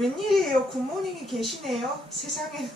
웬일이에요? 굿모닝이 계시네요. 세상에.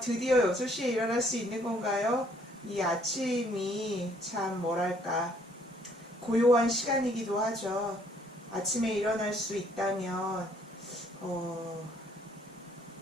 드디어 6시에 일어날 수 있는 건가요? 이 아침이 참 뭐랄까 고요한 시간이기도 하죠. 아침에 일어날 수 있다면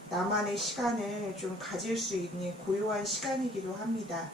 나만의 시간을 좀 가질 수 있는 고요한 시간이기도 합니다.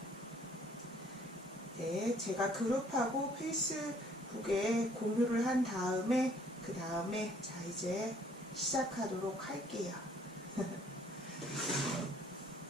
네, 제가 그룹하고 페이스북에 공유를 한 다음에 그 다음에 자 이제 시작하도록 할게요.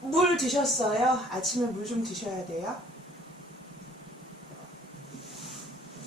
물 드셨어요? 아침에 물 좀 드셔야 돼요.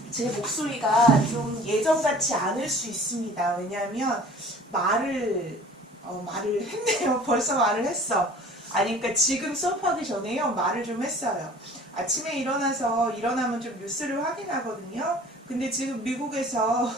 제 목소리가 좀 예전 같지 않을 수 있습니다. 왜냐하면 말을 했네요. 벌써 말을 했어. 아니, 그러니까 지금 수업하기 전에요. 말을 좀 했어요. 아침에 일어나면 좀 뉴스를 확인하거든요. 근데 지금 미국에서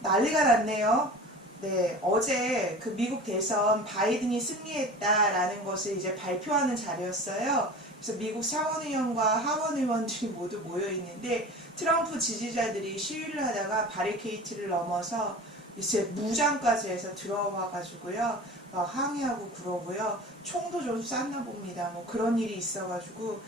난리가 났네요. 네, 어제 그 미국 대선 바이든이 승리했다라는 것을 이제 발표하는 자리였어요. 그래서 미국 상원의원과 하원의원들이 모두 모여 있는데 트럼프 지지자들이 시위를 하다가 바리케이트를 넘어서 이제 무장까지 해서 들어와 가지고요. 막 항의하고 그러고요. 총도 좀 쐈나 봅니다. 뭐 그런 일이 있어가지고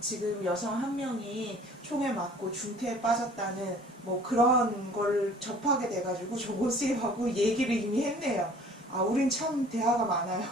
지금 여성 한 명이 총에 맞고 중태에 빠졌다는 뭐 그런 걸 접하게 돼가지고 조고쌤하고 얘기를 이미 했네요. 아, 우린 참 대화가 많아요.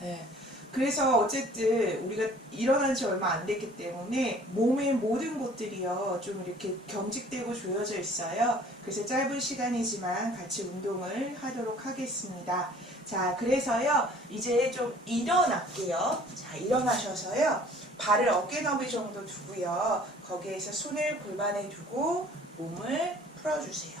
네. 그래서 어쨌든 우리가 일어난 지 얼마 안 됐기 때문에 몸의 모든 곳들이요 좀 이렇게 경직되고 조여져 있어요. 그래서 짧은 시간이지만 같이 운동을 하도록 하겠습니다. 자, 그래서요 이제 좀 일어날게요. 자, 일어나셔서요 발을 어깨 너비 정도 두고요 거기에서 손을 골반에 두고 몸을 풀어주세요.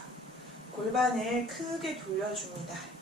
골반을 크게 돌려줍니다.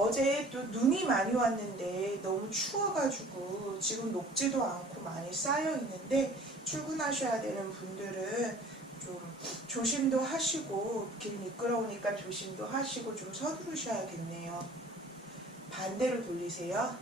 어제 또 눈이 많이 왔는데 너무 추워가지고 지금 녹지도 않고 많이 쌓여 있는데 출근하셔야 되는 분들은 좀 조심도 하시고 길 미끄러우니까 조심도 하시고 좀 서두르셔야겠네요. 반대로 돌리세요.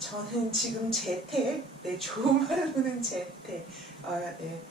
저는 지금 재택, 네, 좋은 말로는 재택, 네,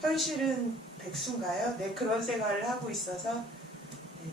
현실은 백수인가요? 네, 그런 생활을 하고 있어서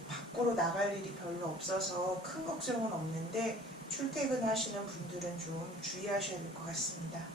밖으로 나갈 일이 별로 없어서 큰 걱정은 없는데 출퇴근하시는 분들은 좀 주의하셔야 될 것 같습니다.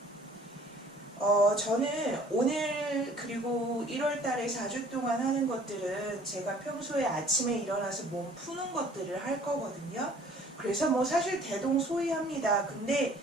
저는 오늘 그리고 1월달에 4주 동안 하는 것들은 제가 평소에 아침에 일어나서 몸 푸는 것들을 할 거거든요. 그래서 뭐 사실 대동소이합니다. 근데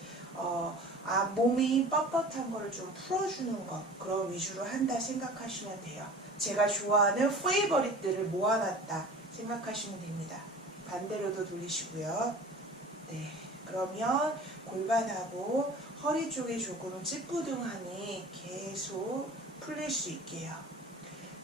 몸이 뻣뻣한 거를 좀 풀어주는 것 그런 위주로 한다 생각하시면 돼요. 제가 좋아하는 페이버릿들을 모아놨다 생각하시면 됩니다. 반대로도 돌리시고요. 네, 그러면 골반하고 허리 쪽이 조금 찌뿌둥하니 계속 풀릴 수 있게요.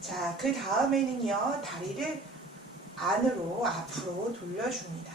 자, 그 다음에는요 다리를 안으로 앞으로 돌려줍니다.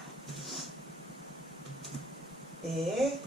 네,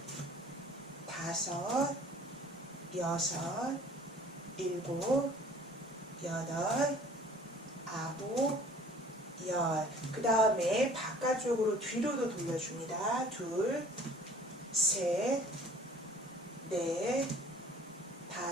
5, 6, 7, 8, 9, 그 다음에 바깥쪽으로 뒤로도 돌려줍니다. 2, 3,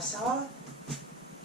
4, 5,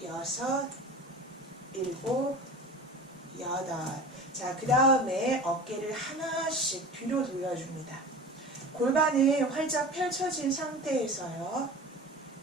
6, 7, 8. 자, 그 다음에 어깨를 하나씩 뒤로 돌려줍니다. 골반을 활짝 펼쳐진 상태에서요.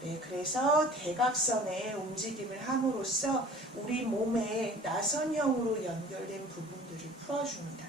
네, 그래서 대각선의 움직임을 함으로써 우리 몸의 나선형으로 연결된 부분들을 풀어줍니다.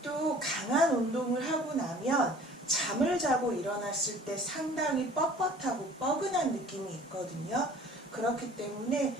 또 강한 운동을 하고 나면 잠을 자고 일어났을 때 상당히 뻣뻣하고 뻐근한 느낌이 있거든요. 그렇기 때문에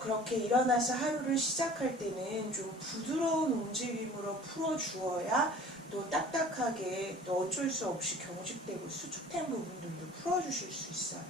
그렇게 일어나서 하루를 시작할 때는 좀 부드러운 움직임으로 풀어주어야 또 딱딱하게 또 어쩔 수 없이 경직되고 수축된 부분들도 풀어주실 수 있어요.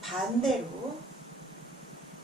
반대로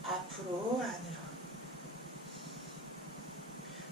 앞으로 안으로.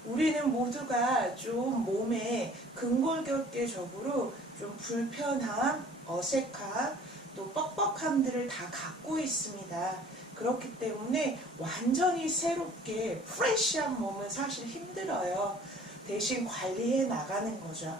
우리는 모두가 좀 몸에 근골격계적으로 좀 불편함, 어색함, 또 뻑뻑함들을 다 갖고 있습니다. 그렇기 때문에 완전히 새롭게 프레시한 몸은 사실 힘들어요. 대신 관리해 나가는 거죠.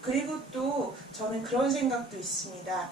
그리고 또 저는 그런 생각도 있습니다.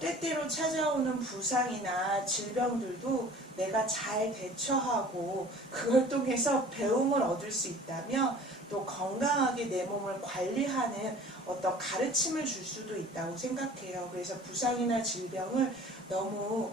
때때로 찾아오는 부상이나 질병들도 내가 잘 대처하고 그걸 통해서 배움을 얻을 수 있다면 또 건강하게 내 몸을 관리하는 어떤 가르침을 줄 수도 있다고 생각해요. 그래서 부상이나 질병을 너무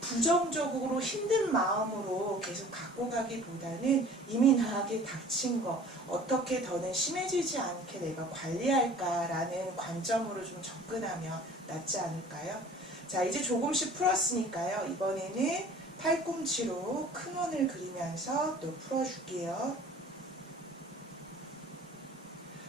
부정적으로 힘든 마음으로 계속 갖고 가기보다는 이미 나에게 닥친 거 어떻게 더는 심해지지 않게 내가 관리할까라는 관점으로 좀 접근하면 낫지 않을까요? 자, 이제 조금씩 풀었으니까요. 이번에는 팔꿈치로 큰 원을 그리면서 또 풀어줄게요.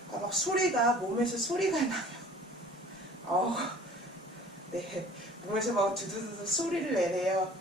막 소리가 몸에서 소리가 나요. 네, 몸에서 막 두두두두 소리를 내네요.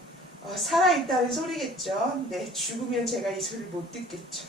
살아있다는 소리겠죠. 네, 죽으면 제가 이 소리를 못 듣겠죠.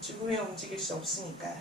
죽으면 움직일 수 없으니까요.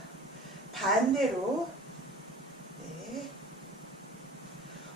반대로 네.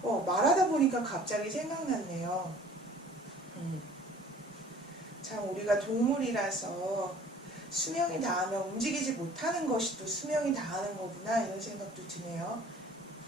말하다 보니까 갑자기 생각났네요. 참 우리가 동물이라서 수명이 다하면 움직이지 못하는 것이 또 수명이 다하는 거구나 이런 생각도 드네요.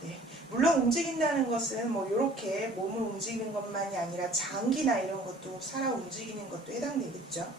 네. 물론 움직인다는 것은 뭐 이렇게 몸을 움직이는 것만이 아니라 장기나 이런 것도 살아 움직이는 것도 해당되겠죠.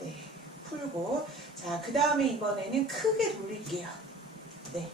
네, 풀고 자, 그 다음에 이번에는 크게 돌릴게요. 네,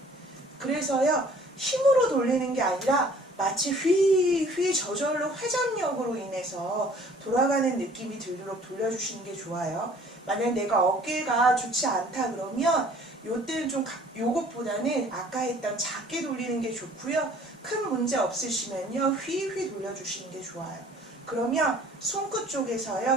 그래서요 힘으로 돌리는 게 아니라 마치 휘 저절로 회전력으로 인해서 돌아가는 느낌이 들도록 돌려주시는 게 좋아요. 만약 내가 어깨가 좋지 않다 그러면 요때는 좀 요것보다는 아까 했던 작게 돌리는 게 좋고요. 큰 문제 없으시면요 휘 돌려주시는 게 좋아요. 그러면 손끝 쪽에서요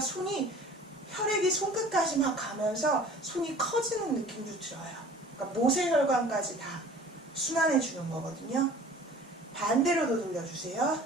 혈액이 손끝까지 막 가면서 손이 커지는 느낌도 들어요. 그러니까 모세혈관까지 다 순환해 주는 거거든요. 반대로도 돌려주세요.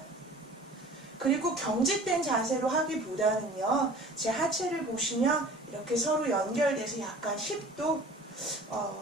그리고 경직된 자세로 하기보다는요 제 하체를 보시면 이렇게 서로 연결돼서 약간 힙도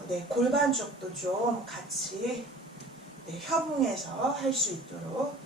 네, 골반 쪽도 좀 같이 네, 협응해서 할 수 있도록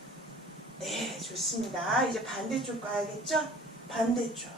네, 좋습니다. 이제 반대쪽 가야겠죠? 반대쪽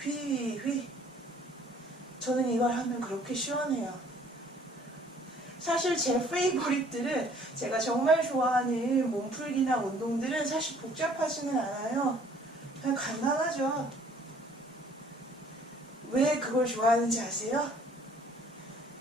휘 저는 이걸 하면 그렇게 시원해요. 사실 제 페이보릿들은 제가 정말 좋아하는 몸풀기나 운동들은 사실 복잡하지는 않아요. 그냥 간단하죠. 왜 그걸 좋아하는지 아세요?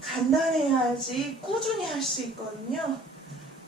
간단해야지 꾸준히 할 수 있거든요.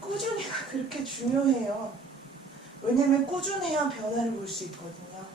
꾸준히가 그렇게 중요해요. 왜냐면 꾸준해야 변화를 볼 수 있거든요.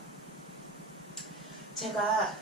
제가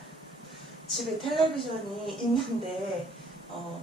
집에 텔레비전이 있는데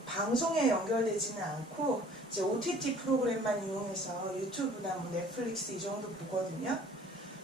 방송에 연결되지는 않고 이제 OTT 프로그램만 이용해서 유튜브나 뭐 넷플릭스 이 정도 보거든요.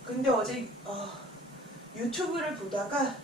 근데 어제 유튜브를 보다가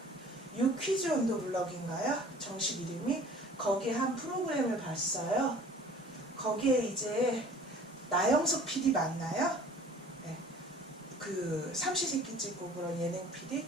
유퀴즈 언더 블럭인가요? 정식 이름이 거기에 한 프로그램을 봤어요. 거기에 이제 나영석 PD 맞나요? 네. 그 삼시세끼 찍고 그런 예능 PD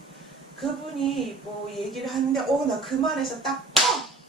그분이 뭐 얘기를 하는데 나 그 말에서 딱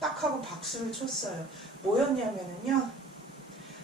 하고 박수를 쳤어요. 뭐였냐면은요.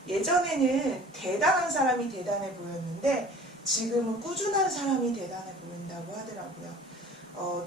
예전에는 대단한 사람이 대단해 보였는데 지금은 꾸준한 사람이 대단해 보인다고 하더라고요.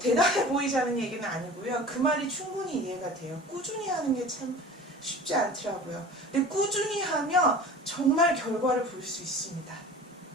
대단해 보이자는 얘기는 아니고요. 그 말이 충분히 이해가 돼요. 꾸준히 하는 게 참 쉽지 않더라고요. 근데 꾸준히 하면 정말 결과를 볼 수 있습니다.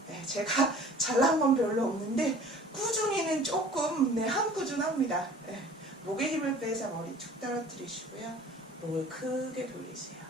네, 제가 잘난 건 별로 없는데 꾸준히는 조금 한꾸준합니다. 네, 목에 힘을 빼서 머리 툭 떨어뜨리시고요. 목을 크게 돌리세요.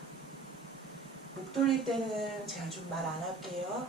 목 돌릴 때는 제가 좀 말 안 할게요.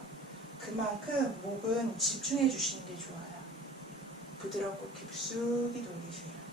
그만큼 목은 집중해 주시는 게 좋아요. 부드럽고 깊숙이 돌리세요.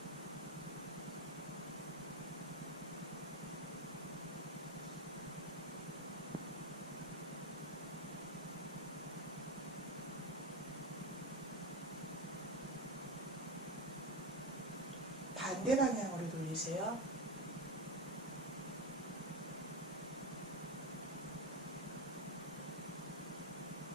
반대 방향으로 돌리세요.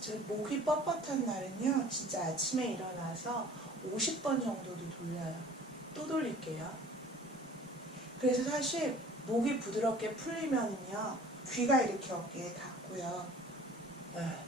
제 목이 뻣뻣한 날은요, 진짜 아침에 일어나서 50번 정도도 돌려요. 또 돌릴게요. 그래서 사실 목이 부드럽게 풀리면은요, 귀가 이렇게 어깨에 닿고요. 네.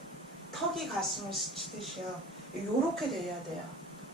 턱이 가슴을 스치듯이요. 요렇게 돼야 돼요.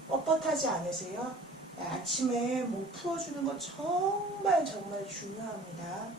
뻣뻣하지 않으세요? 아침에 목 풀어주는 거 정말 정말 중요합니다.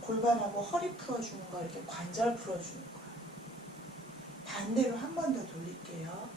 골반하고 허리 풀어주는 거, 이렇게 관절 풀어주는 거. 반대로 한 번 더 돌릴게요.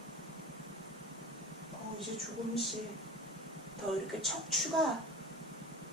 이제 조금씩 더 이렇게 척추가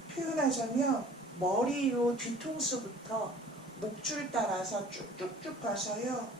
표현하자면 머리로 뒤통수부터 목줄 따라서 쭉쭉쭉 가서요.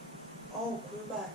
골반.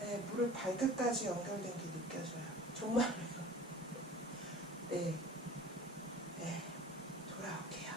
네, 무릎 발끝까지 연결된 게 느껴져요. 정말로요. 네. 네. 돌아올게요.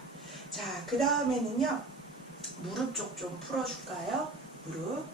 자, 그 다음에는요. 무릎 쪽 좀 풀어줄까요? 무릎.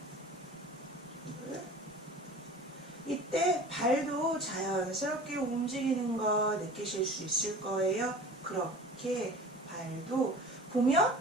이때 발도 자연스럽게 움직이는 거 느끼실 수 있을 거예요. 그렇게 발도 보면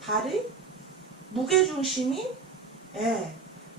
발의 무게중심이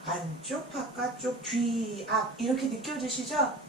안쪽, 바깥쪽, 뒤, 앞 이렇게 느껴지시죠?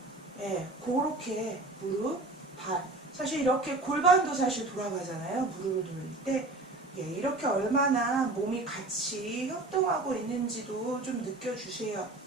그렇게 무릎, 발. 사실 이렇게 골반도 사실 돌아가잖아요. 무릎을 돌릴 때. 이렇게 얼마나 몸이 같이 협동하고 있는지도 좀 느껴주세요.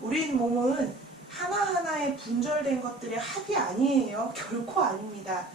우리 몸은 하나하나의 분절된 것들의 합이 아니에요. 결코 아닙니다.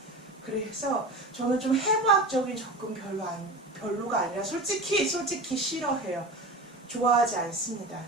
그래서 저는 좀 해부학적인 접근 별로가 아니라 솔직히 싫어해요. 좋아하지 않습니다.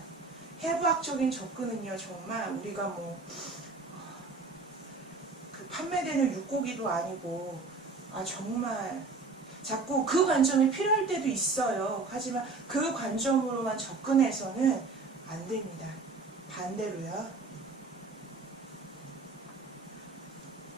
해부학적인 접근은요, 정말 우리가 그 판매되는 육고기도 아니고, 정말 자꾸 그 관점이 필요할 때도 있어요. 하지만 그 관점으로만 접근해서는 안 됩니다. 반대로요.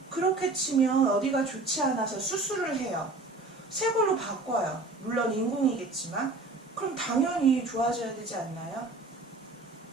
그렇게 치면 어디가 좋지 않아서 수술을 해요. 새 걸로 바꿔요. 물론 인공이겠지만 그럼 당연히 좋아져야 되지 않나요?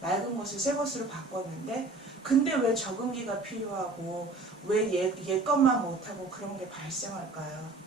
낡은 것을 새 것으로 바꿨는데 근데 왜 적응기가 필요하고 왜 옛 것만 못하고 그런 게 발생할까요?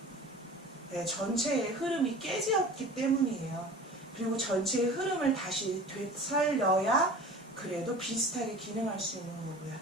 전체의 흐름이 깨졌기 때문이에요. 그리고 전체의 흐름을 다시 되살려야 그래도 비슷하게 기능할 수 있는 거고요.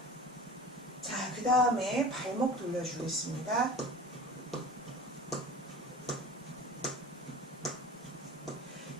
자, 그 다음에 발목 돌려주겠습니다.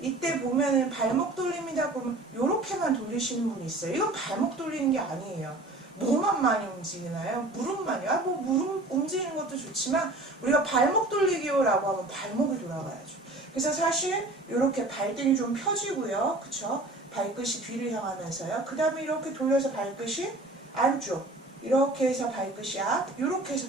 이때 보면은 발목 돌립니다. 그러면 이렇게만 돌리시는 분이 있어요. 이건 발목 돌리는 게 아니에요. 뭐만 많이 움직이나요? 무릎만요. 무릎 움직이는 것도 좋지만 우리가 발목 돌리기요라고 하면 발목이 돌아가야죠. 그래서 사실 이렇게 발등이 좀 펴지고요. 그쵸? 발끝이 뒤를 향하면서요. 그 다음에 이렇게 돌려서 발끝이 안쪽, 이렇게 해서 발끝이 앞, 이렇게 해서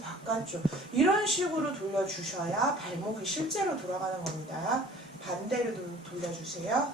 바깥쪽, 이런 식으로 돌려주셔야 발목이 실제로 돌아가는 겁니다. 반대로 돌려주세요.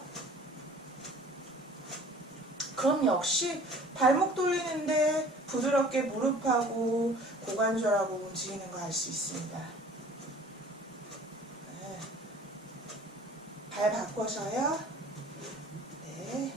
그럼 역시 발목 돌리는데 부드럽게 무릎하고 고관절하고 움직이는 거 알 수 있습니다. 발 바꿔서요. 네,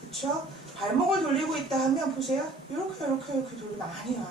그쵸? 발목을 돌리고 있다 하면 보세요. 이렇게 돌리면 아니에요.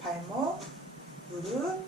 발목, 무릎,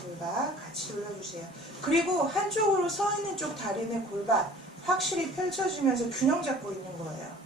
골반 같이 돌려주세요. 그리고 한쪽으로 서 있는 쪽 다리는 골반 확실히 펼쳐지면서 균형 잡고 있는 거예요.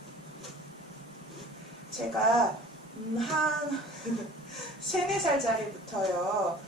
제가 한 3, 4살짜리부터요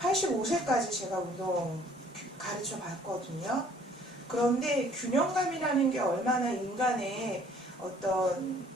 85세까지 제가 운동 가르쳐 봤거든요. 그런데 균형감이라는 게 얼마나 인간의 어떤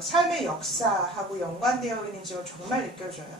삶의 역사하고 연관되어 있는지가 정말 느껴져요.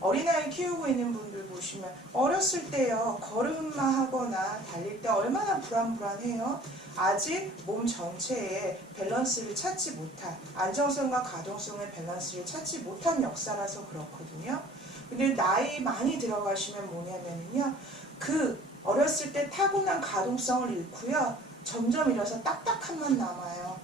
어린아이 키우고 있는 분들 보시면 어렸을 때요 걸음마 하거나 달릴 때 얼마나 불안해요. 아직 몸 전체의 밸런스를 찾지 못한, 안정성과 가동성의 밸런스를 찾지 못한 역사라서 그렇거든요. 근데 나이 많이 들어가시면 뭐냐면요 그 어렸을 때 타고난 가동성을 잃고요 점점 이래서 딱딱함만 남아요.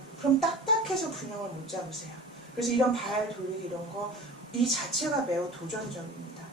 그럼 딱딱해서 균형을 못 잡으세요. 그래서 이런 발 돌리기 이런 거 이 자체가 매우 도전적입니다.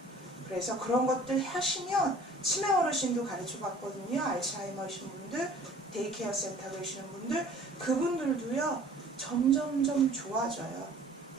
그래서 그런 것들 하시면 치매 어르신도 가르쳐 봤거든요. 알츠하이머이신 분들, 데이케어 센터 계시는 분들, 그분들도요 점점점 좋아져요.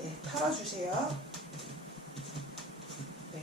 네, 털어주세요. 네,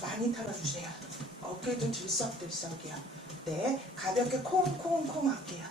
많이 털어주세요. 어깨도 들썩들썩이요. 네, 가볍게 콩콩콩 할게요.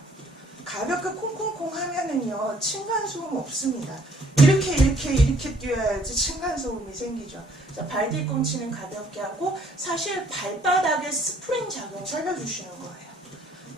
가볍게 콩콩콩 하면은요 층간소음 없습니다. 이렇게 뛰어야지 층간소음이 생기죠. 자, 발 뒤꿈치는 가볍게 하고 사실 발바닥에 스프링 작용 살려주시는 거예요.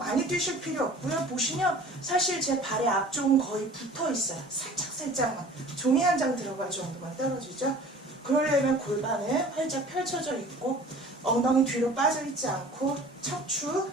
많이 뛰실 필요 없고요. 보시면 사실 제 발의 앞쪽은 거의 붙어 있어요. 살짝만 종이 한 장 들어갈 정도만 떨어지죠. 그러려면 골반은 활짝 펼쳐져 있고 엉덩이 뒤로 빠져 있지 않고 척추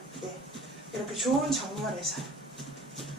이렇게 좋은 정렬에서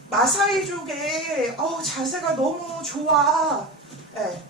마사이족의 자세가 너무 좋아.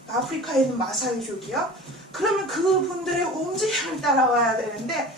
아프리카에 있는 마사이족이요. 그러면 그분들의 움직임을 따라와야 되는데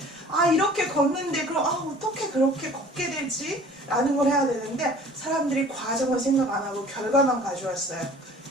이렇게 걷는데 그럼 어떻게 그렇게 걷게 되지? 라는 걸 해야 되는데 사람들이 과정을 생각 안 하고 결과만 가져왔어요.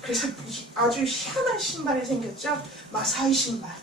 그래서 아주 희한한 신발이 생겼죠. 마사이 신발.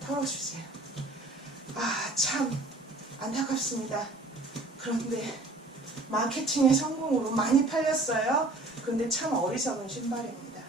털어주세요. 참 안타깝습니다. 그런데 마케팅의 성공으로 많이 팔렸어요. 그런데 참 어리석은 신발입니다.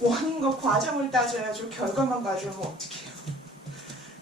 원인과 과정을 따져야죠. 결과만 가져오면 어떡해요.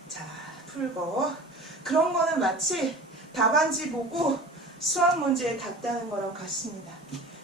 자, 풀고. 그런 거는 마치 답안지 보고 수학 문제에 답다는 거랑 같습니다.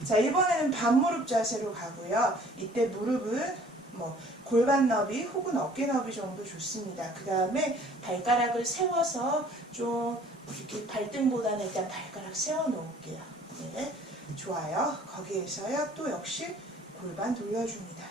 자, 이번에는 반무릎 자세로 가고요. 이때 무릎은 골반 너비 혹은 어깨 너비 정도 좋습니다. 그 다음에 발가락을 세워서 좀 이렇게 발등보다는 일단 발가락 세워 놓을게요. 네, 좋아요. 거기에서요 또 역시 골반 돌려줍니다.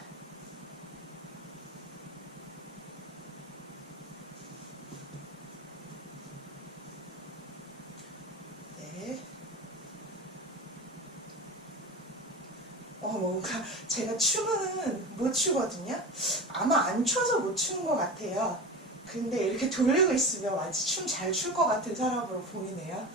뭔가 제가 춤은 못 추거든요. 아마 안 춰서 못 추는 것 같아요. 근데 이렇게 돌리고 있으면 마치 춤 잘 출 것 같은 사람으로 보이네요.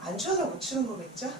안 춰서 못 추는 거겠죠?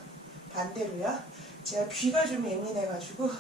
반대로요. 제가 귀가 좀 예민해가지고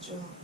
좀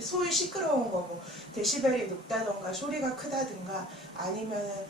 소위 시끄러운 거 데시벨이 높다던가 소리가 크다든가 아니면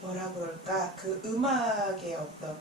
뭐라 그럴까 음악의 어떤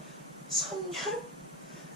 선율?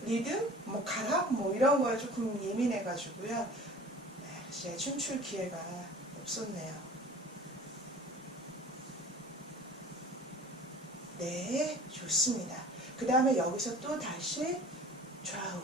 리듬? 가락? 이런 거에 조금 예민해가지고요. 제가 춤출 기회가 없었네요. 네, 좋습니다. 그 다음에 여기서 또 다시 좌우.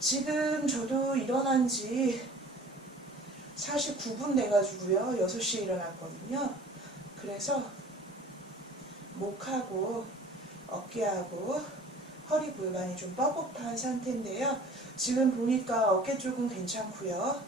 지금 저도 일어난 지 49분 돼가지고요. 6시에 일어났거든요. 그래서 목하고 어깨하고 허리 골반이 좀 뻣뻣한 상태인데요. 지금 보니까 어깨 쪽은 괜찮고요.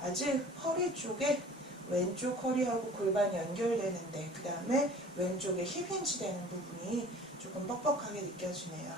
아직 허리 쪽에 왼쪽 허리하고 골반이 연결되는데 그 다음에 왼쪽에 힙 힌지 되는 부분이 조금 뻑뻑하게 느껴지네요.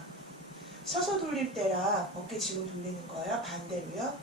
서서 돌릴 때랑 어깨 지금 돌리는 거예요. 반대로요.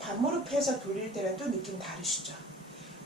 반무릎에서 돌릴 때랑 또 느낌 다르시죠?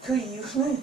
그 이유는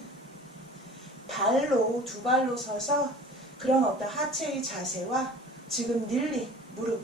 두 발로 서서 그런 어떤 하체의 자세와 지금 닐링, 무릎,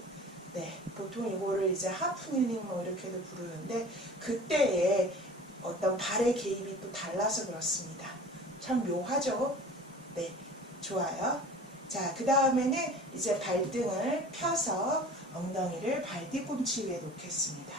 보통 이거를 이제 하프 닐링 이렇게도 부르는데 그때의 어떤 발의 개입이 또 달라서 그렇습니다. 참 묘하죠? 네, 좋아요. 자, 그 다음에는 이제 발등을 펴서 엉덩이를 발 뒤꿈치 위에 놓겠습니다.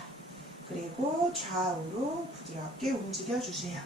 그리고 좌우로 부드럽게 움직여주세요.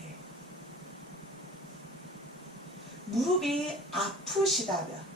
네. 무릎이 아프시다면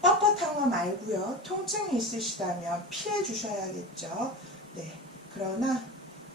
뻣뻣한 거 말고요. 통증이 있으시다면 피해 주셔야겠죠. 네. 그러나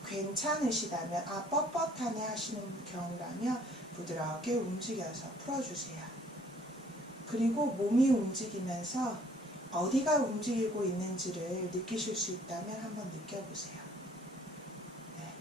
괜찮으시다면 뻣뻣하네 하시는 경우라면 부드럽게 움직여서 풀어주세요. 그리고 몸이 움직이면서 어디가 움직이고 있는지를 느끼실 수 있다면 한번 느껴보세요. 네.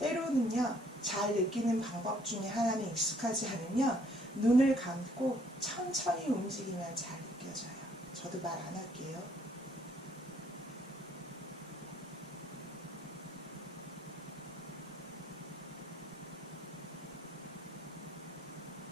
때로는요. 잘 느끼는 방법 중에 하나는 익숙하지 않으면 눈을 감고 천천히 움직이면 잘 느껴져요. 저도 말 안 할게요.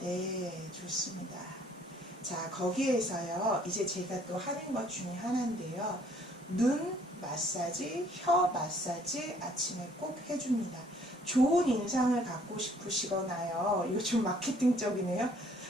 네, 좋습니다. 자, 거기에서요. 이제 제가 또 하는 것 중에 하나인데요. 눈 마사지, 혀 마사지 아침에 꼭 해줍니다. 좋은 인상을 갖고 싶으시거나요. 이거 좀 마케팅적이네요.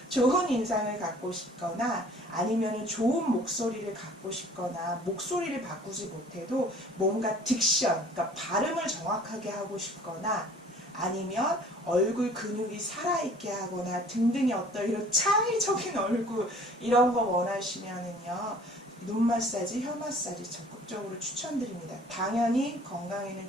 좋은 인상을 갖고 싶거나 아니면 좋은 목소리를 갖고 싶거나 목소리를 바꾸지 못해도 뭔가 딕션, 그러니까 발음을 정확하게 하고 싶거나 아니면 얼굴 근육이 살아있게 하거나 등등의 어떤 이런 창의적인 얼굴 이런 거 원하시면은요. 눈 마사지, 혀 마사지 적극적으로 추천드립니다. 당연히 건강에는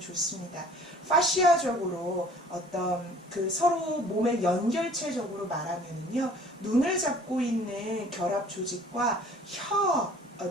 좋습니다. 파시아적으로 어떤 그 서로 몸의 연결체적으로 말하면은요, 눈을 잡고 있는 결합 조직과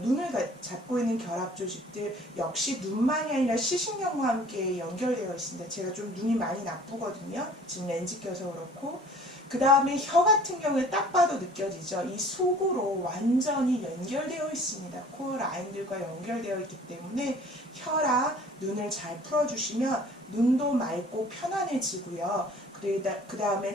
눈을 잡고 있는 결합 조직들 역시 눈만이 아니라 시신경과 함께 연결되어 있습니다. 제가 좀 눈이 많이 나쁘거든요. 지금 렌즈 껴서 그렇고. 그 다음에 혀 같은 경우에 딱 봐도 느껴지죠. 이 속으로 완전히 연결되어 있습니다. 코어 라인들과 연결되어 있기 때문에 혀랑 눈을 잘 풀어주시면 눈도 맑고 편안해지고요. 그 다음에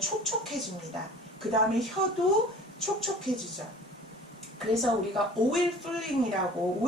촉촉해집니다. 그 다음에 혀도 촉촉해지죠. 그래서 우리가 오일 풀링이라고,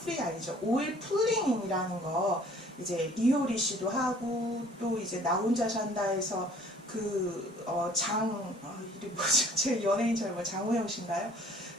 풀이 아니죠. 오일 풀링이라는 거 이제 이효리 씨도 하고, 또 이제 나 혼자 산다 해서 이름 뭐죠? 제 연예인 잘 장우영 씨인가요?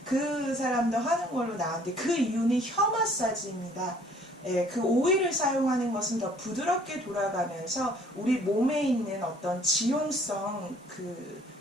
그 사람도 하는 걸로 나왔는데, 그 이유는 혀 마사지입니다. 예, 그 오일을 사용하는 것은 더 부드럽게 돌아가면서 우리 몸에 있는 어떤 지용성,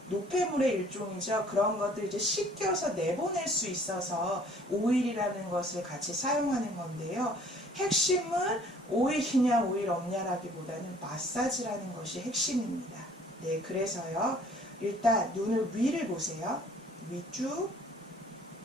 노폐물의 일종이죠. 그런 것들 이제 씻겨서 내보낼 수 있어서 오일이라는 것을 같이 사용하는 건데요. 핵심은 오일이냐 오일 없냐라기보다는 마사지라는 것이 핵심입니다. 네, 그래서요. 일단 눈을 위를 보세요. 위쭉,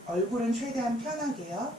얼굴은 최대한 편하게요.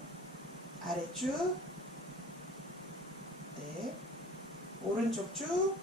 아래쭉, 네, 오른쪽 쭉,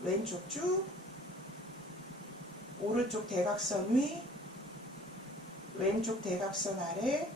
왼쪽 쭉, 오른쪽 대각선 위, 왼쪽 대각선 아래,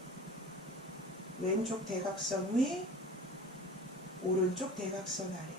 왼쪽 대각선 위, 오른쪽 대각선 아래.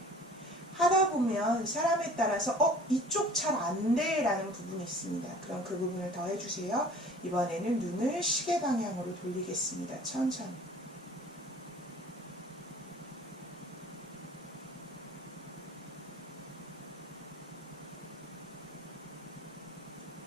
하다 보면 사람에 따라서 이쪽 잘 안 돼 라는 부분이 있습니다. 그럼 그 부분을 더 해주세요. 이번에는 눈을 시계 방향으로 돌리겠습니다. 천천히.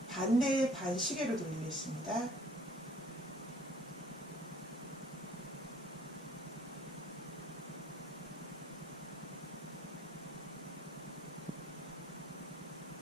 반대의 반시계로 돌리겠습니다.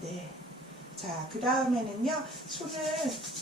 네. 자, 그 다음에는요, 손을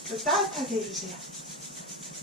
좀 따뜻하게 해주세요.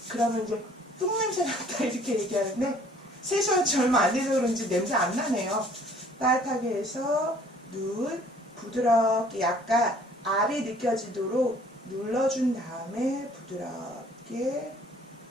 그러면 이제 똥냄새 났다 이렇게 얘기하는데, 세수한 지 얼마 안 돼서 그런지 냄새 안 나네요. 따뜻하게 해서 눈 부드럽게 약간 알이 느껴지도록 눌러준 다음에 부드럽게,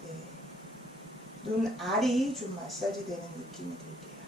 네, 눈 알이 좀 마사지 되는 느낌이 들게요.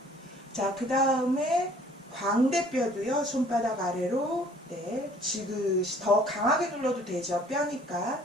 자, 그 다음에 광대뼈도요, 손바닥 아래로, 네, 지그시 더 강하게 눌러도 되죠, 뼈니까.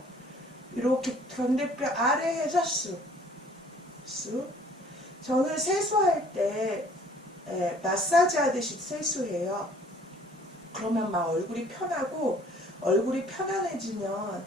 이렇게 광대뼈 아래에서 쑥, 쑥. 저는 세수할 때 마사지 하듯이 세수해요. 그러면 막 얼굴이 편하고, 얼굴이 편안해지면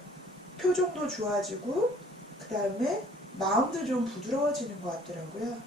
표정도 좋아지고, 그 다음에 마음도 좀 부드러워지는 것 같더라고요.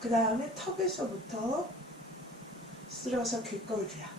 그 다음에 턱에서부터 쓸어서 귓걸이야.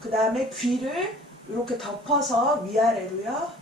그 다음에 귀를 이렇게 덮어서 위아래로요.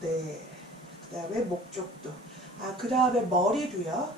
네. 그 다음에 목 쪽도. 그 다음에 머리도요.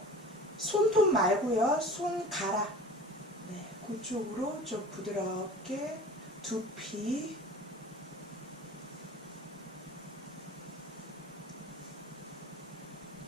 손톱 말고요. 손가락. 네. 그쪽으로 좀 부드럽게 두피.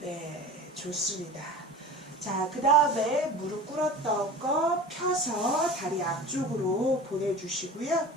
네. 좋습니다. 자, 그 다음에 무릎 꿇었던 거 펴서 다리 앞쪽으로 보내주시고요.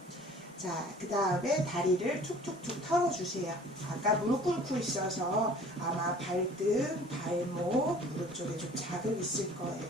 자, 그 다음에 다리를 툭툭툭 털어주세요. 아까 무릎 꿇고 있어서 아마 발등, 발목, 무릎 쪽에 좀 자극이 있을 거예요.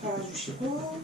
털어주시고,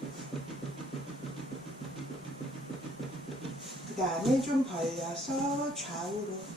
그 다음에 좀 벌려서 좌우로.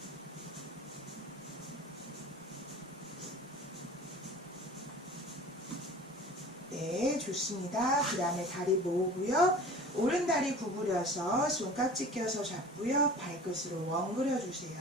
네, 좋습니다. 그 다음에 다리 모으고요. 오른 다리 구부려서 손깍지 껴서 잡고요. 발끝으로 웡그려주세요.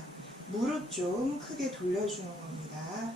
무릎 좀 크게 돌려주는 겁니다.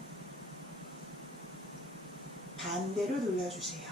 반대로 돌려주세요.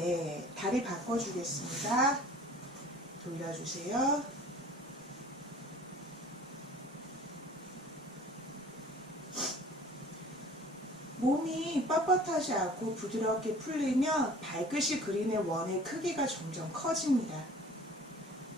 네, 다리 바꿔주겠습니다. 돌려주세요. 몸이 뻣뻣하지 않고 부드럽게 풀리면 발끝이 그리는 원의 크기가 점점 커집니다.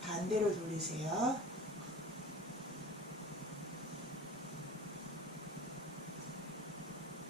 반대로 돌리세요.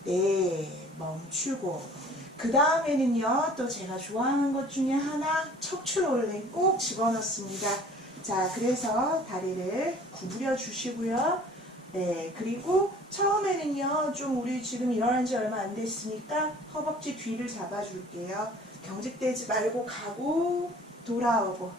네, 멈추고. 그 다음에는요, 또 제가 좋아하는 것 중에 하나, 척추 롤링 꼭 집어넣습니다. 자, 그래서 다리를 구부려 주시고요. 네, 그리고 처음에는요, 좀 우리 지금 일어난 지 얼마 안 됐으니까 허벅지 뒤를 잡아줄게요. 경직되지 말고 가고, 돌아오고.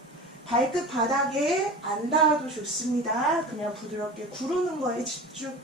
발끝 바닥에 안 닿아도 좋습니다. 그냥 부드럽게 구르는 거에 집중.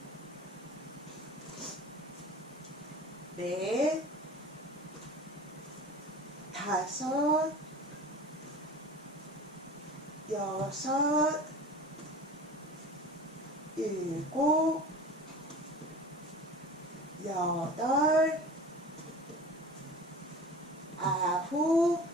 네, 5, 6, 7, 8, 9,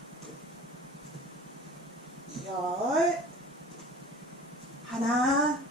10. 하나.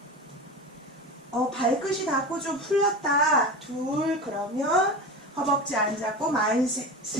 발끝이 닿고 좀 풀렸다. 2. 그러면 허벅지 안 잡고 마인 3, 4,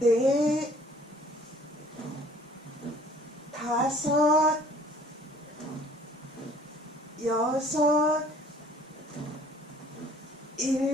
5, 6, 7,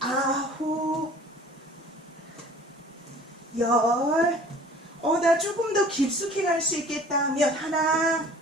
8, 9, 10. 나 조금 더 깊숙이 갈 수 있겠다 하면 하나,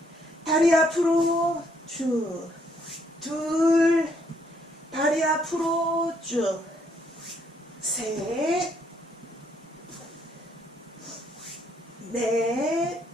다리 앞으로 쭉, 2, 다리 앞으로 쭉, 3, 4, 5,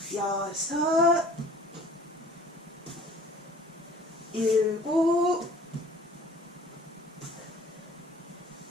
6,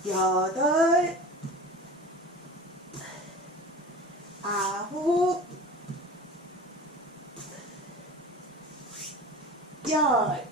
7, 8, 9, 10.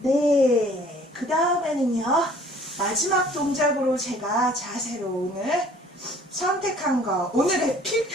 네, 그 다음에는요, 마지막 동작으로 제가 자세로 오늘 선택한 거, 오늘의 픽!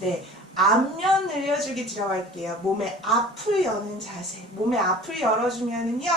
네, 앞면 늘려주기 들어갈게요. 몸의 앞을 여는 자세. 몸의 앞을 열어주면은요,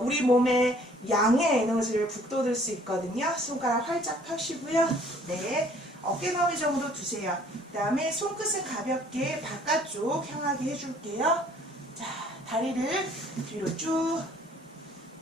우리 몸의 양의 에너지를 북돋을 수 있거든요. 손가락 활짝 펴시고요. 네, 어깨 너비 정도 두세요. 그 다음에 손끝은 가볍게 바깥쪽 향하게 해줄게요. 자, 다리를 뒤로 쭉.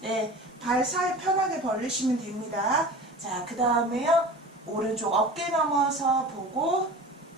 네, 발 사이 편하게 벌리시면 됩니다. 자, 그 다음에요, 오른쪽 어깨 넘어서 보고,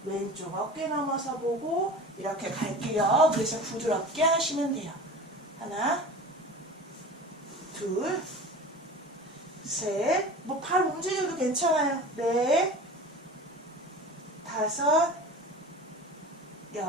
왼쪽 어깨 넘어서 보고, 이렇게 갈게요. 그래서 부드럽게 하시면 돼요. 하나, 둘, 셋, 뭐 발 움직여도 괜찮아요. 넷, 5, 6,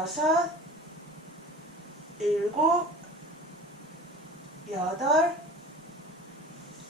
7,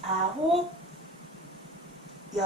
8, 9, 10.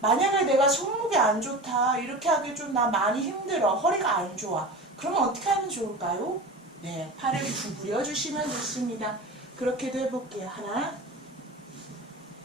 만약에 내가 손목이 안 좋다, 이렇게 하기 좀 나 많이 힘들어, 허리가 안 좋아, 그러면 어떻게 하면 좋을까요? 네, 팔을 구부려 주시면 좋습니다. 그렇게도 해볼게요. 하나,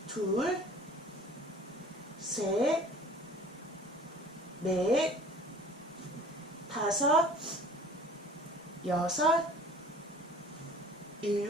둘, 셋, 넷, 5, 6, 7,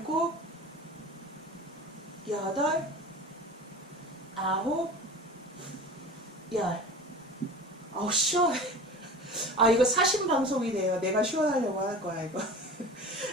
8, 9, 10. 시원해. 이거 사심 방송이네요. 내가 시원하려고 할 거야, 이거.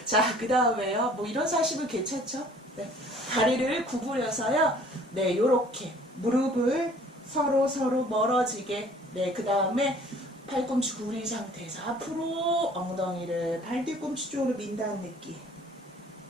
자, 그 다음에요. 뭐 이런 사심은 괜찮죠? 네. 다리를 구부려서요. 네, 요렇게. 무릎을 서로 멀어지게. 네, 그 다음에 팔꿈치 구부린 상태에서 앞으로 엉덩이를 발뒤꿈치 쪽으로 민다는 느낌.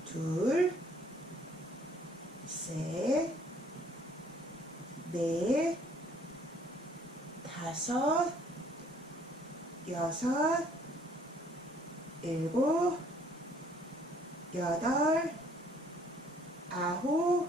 둘, 셋, 넷, 5, 6, 7, 8, 9,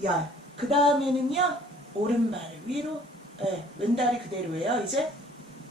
10. 그 다음에는요, 오른발 위로, 네, 왼다리 그대로예요. 이제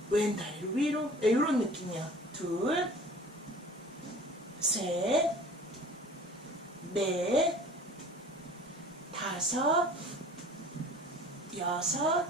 왼다리 위로, 네, 이런 느낌이요. 둘, 셋, 넷, 다섯, 여섯,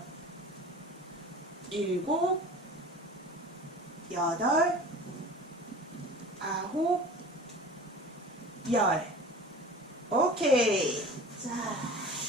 일곱, 여덟, 아홉, 열. 오케이. 자,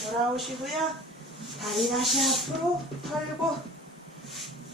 돌아오시고요. 다리 다시 앞으로 털고,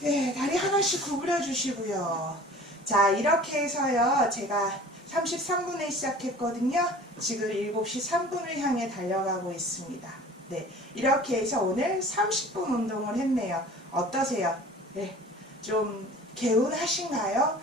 네, 다리 하나씩 구부려 주시고요. 자, 이렇게 해서요. 제가 33분에 시작했거든요. 지금 7시 3분을 향해 달려가고 있습니다. 네, 이렇게 해서 오늘 30분 운동을 했네요. 어떠세요? 네, 좀 개운하신가요?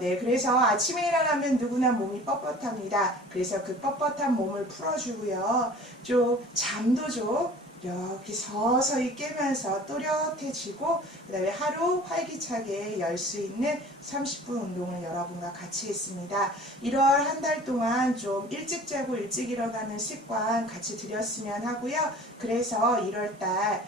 네, 그래서 아침에 일어나면 누구나 몸이 뻣뻣합니다. 그래서 그 뻣뻣한 몸을 풀어주고요. 좀 잠도 좀 이렇게 서서히 깨면서 또렷해지고 그 다음에 하루 활기차게 열 수 있는 30분 운동을 여러분과 같이 했습니다. 1월 한 달 동안 좀 일찍 자고 일찍 일어나는 습관 같이 드렸으면 하고요. 그래서 1월달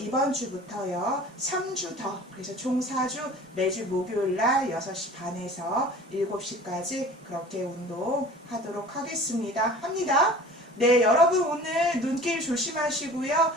이번 주부터요 3주 더, 그래서 총 4주 매주 목요일날 6시 반에서 7시까지 그렇게 운동하도록 하겠습니다. 합니다. 네, 여러분 오늘 눈길 조심하시고요.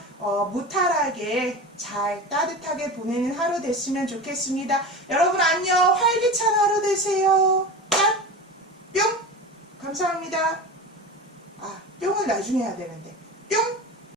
무탈하게 잘 따뜻하게 보내는 하루 됐으면 좋겠습니다. 여러분 안녕, 활기찬 하루 되세요. 짠! 뿅! 감사합니다. 아, 뿅을 나중에 해야 되는데.